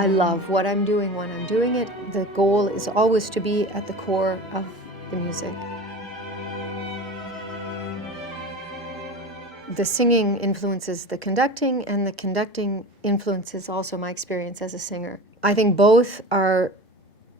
I love what I'm doing when I'm doing it. The goal is always to be at the core of the music. The singing influences the conducting, and the conducting influences also my experience as a singer. I think both are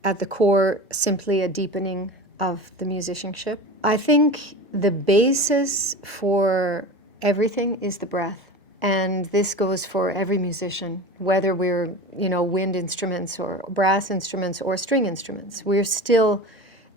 at the core simply a deepening of the musicianship. I think the basis for everything is the breath. And this goes for every musician, whether we're, wind instruments or brass instruments or string instruments. We're still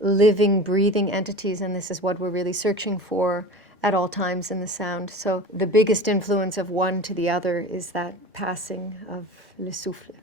living, breathing entities, and this is what we're really searching for at all times in the sound. So the biggest influence of one to the other is that passing of le souffle.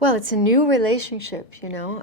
Well, it's a new relationship,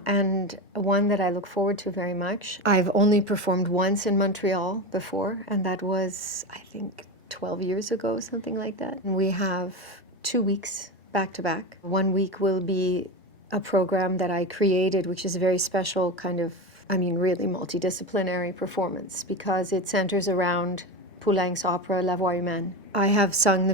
and one that I look forward to very much. I've only performed once in Montreal before, and that was, I think, 12 years ago, something like that. And we have 2 weeks back to back. 1 week will be a program that I created, which is a very special kind of, really multidisciplinary performance, because it centers around Poulenc's opera La Voix Humaine. I have sung the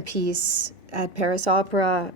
piece at Paris Opera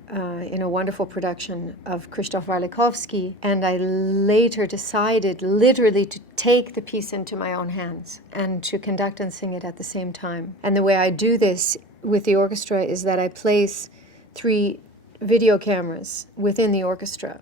in a wonderful production of Krzysztof Warlikowski, and I later decided literally to take the piece into my own hands and to conduct and sing it at the same time. And the way I do this with the orchestra is that I place 3 video cameras within the orchestra,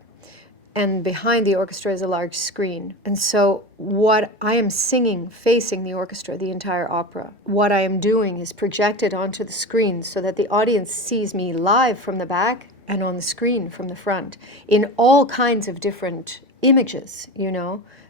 and behind the orchestra is a large screen. And so what I am singing facing the orchestra, the entire opera, what I am doing is projected onto the screen so that the audience sees me live from the back and on the screen from the front in all kinds of different images,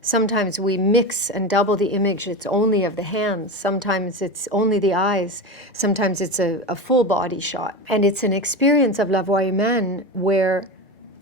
Sometimes we mix and double the image. It's only of the hands. Sometimes it's only the eyes. Sometimes it's a full body shot. And it's an experience of La Voix Humaine where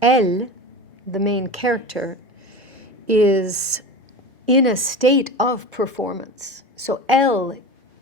Elle, the main character, is in a state of performance. So Elle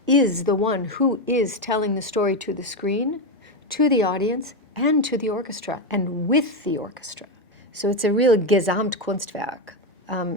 is the one who is telling the story to the screen, to the audience, and to the orchestra, and with the orchestra. So it's a real Gesamtkunstwerk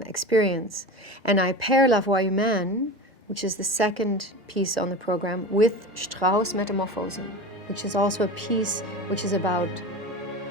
experience. And I pair La Voix Humaine, which is the second piece on the program, with Strauss' Metamorphosen, which is also a piece which is about,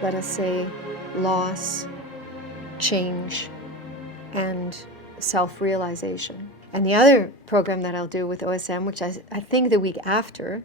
let us say, loss, change, and self-realization. And the other program that I'll do with OSM, which I think the week after,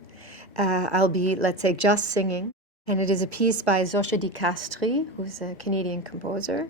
I'll be, let's say, just singing. And it is a piece by Zsosha Di Castri, who's a Canadian composer.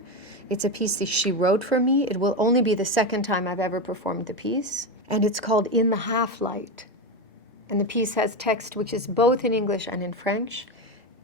It's a piece that she wrote for me. It will only be the second time I've ever performed the piece. And it's called In the Half-Light. And the piece has text which is both in English and in French.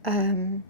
And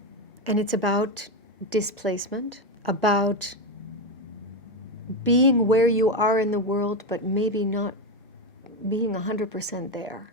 it's about displacement, about being where you are in the world, but maybe not being 100% there.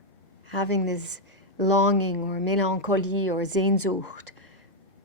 Having this longing or melancholie or Sehnsucht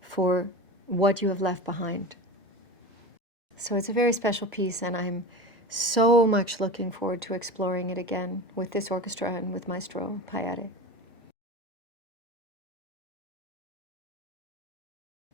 for what you have left behind. So it's a very special piece, and I'm so much looking forward to exploring it again with this orchestra and with Maestro Payare.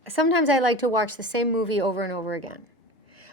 Sometimes I like to watch the same movie over and over again.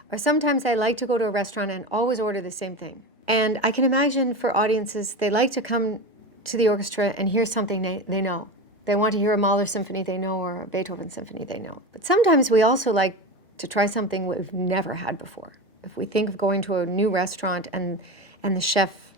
Or sometimes I like to go to a restaurant and always order the same thing. And I can imagine for audiences, they like to come to the orchestra and hear something they know. They want to hear a Mahler symphony they know or a Beethoven symphony they know. But sometimes we also like to try something we've never had before. If we think of going to a new restaurant and the chef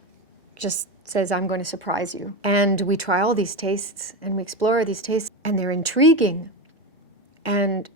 just says, I'm going to surprise you. And we try all these tastes and we explore these tastes and they're intriguing. And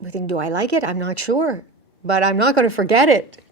we think, do I like it? I'm not sure, but I'm not going to forget it,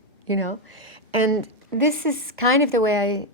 And this is kind of the way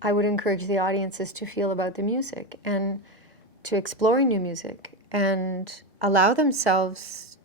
I would encourage the audiences to feel about the music and to explore new music and allow themselves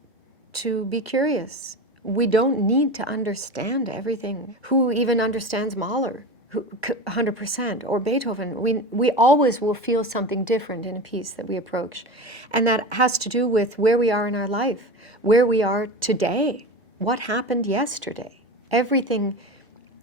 to be curious. We don't need to understand everything. Who even understands Mahler? 100%, or Beethoven. We always will feel something different in a piece that we approach. And that has to do with where we are in our life, where we are today, what happened yesterday. Everything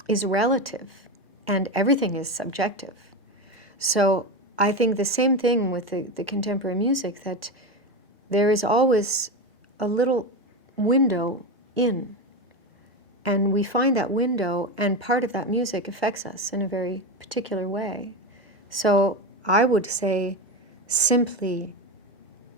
is relative and everything is subjective. So I think the same thing with the contemporary music, that there is always a little window in. And we find that window, and part of that music affects us in a very particular way. So I would say, simply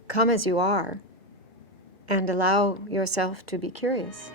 come as you are and allow yourself to be curious.